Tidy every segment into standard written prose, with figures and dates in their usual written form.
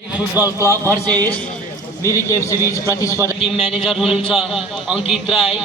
Football club versus Mirik FC बीच प्रतिस्पर्धा team manager हुनुहुन्छ अंकित राई।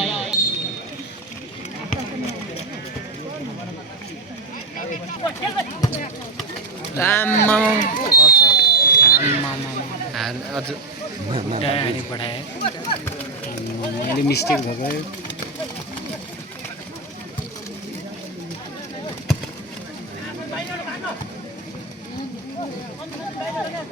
मिस्टेक भयो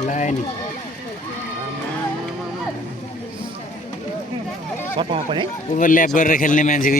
लाइन सर्टमा पनि ओभरल्याप गरेर खेल्ने मान्छेको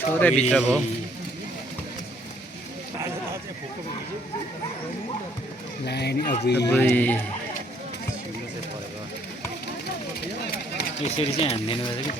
छोरे भित्र भयो लाइन यसरी चाहिँ हान्दिनु पर्छ कि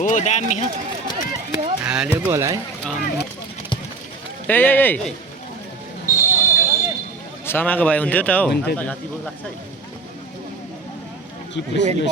हो दामी हो हाल्यो पो होला है ए समाको भए हुन्थ्यो त हौ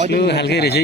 स्लो खालकै रहेछ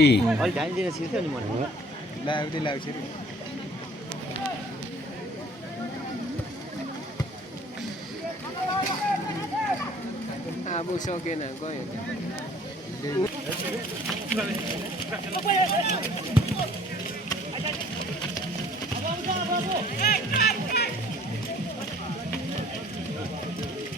अब सकेन गयो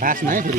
पास नहीं फिर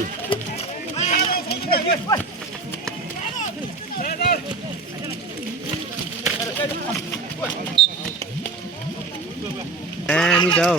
नहीं जाओ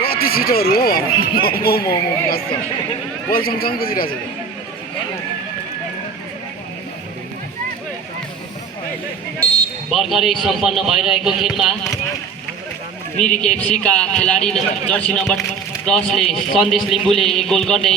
कति छिटोहरू हो बल सँगसँगै कुदिरहेको छ भर्खरै सम्पन्न भइरहेको खेलमा मिरिक एफसी का खेलाडी जर्सी नम्बर 10 ले सन्देश लिम्बुले एक गोल गर्दै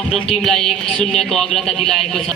आफ्नो टिमलाई 1-0 को अग्रता दिलाएको छ।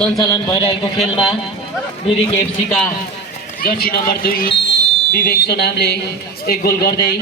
सञ्चालन भइरहेको खेलमा मिरिक एफसी का जर्सी नम्बर 2 विवेक सोनामले एक गोल गर्दै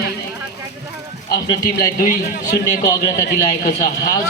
आफ्नो टिमलाई 2-0 को अग्रता दिलाएको छ। हाल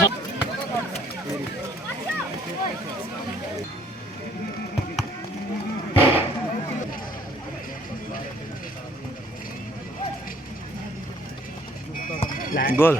गोल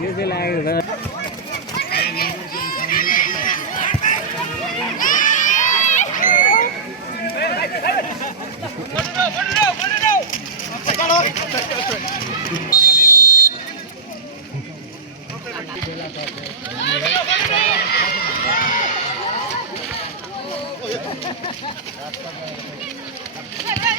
यो चाहिँ लाग्यो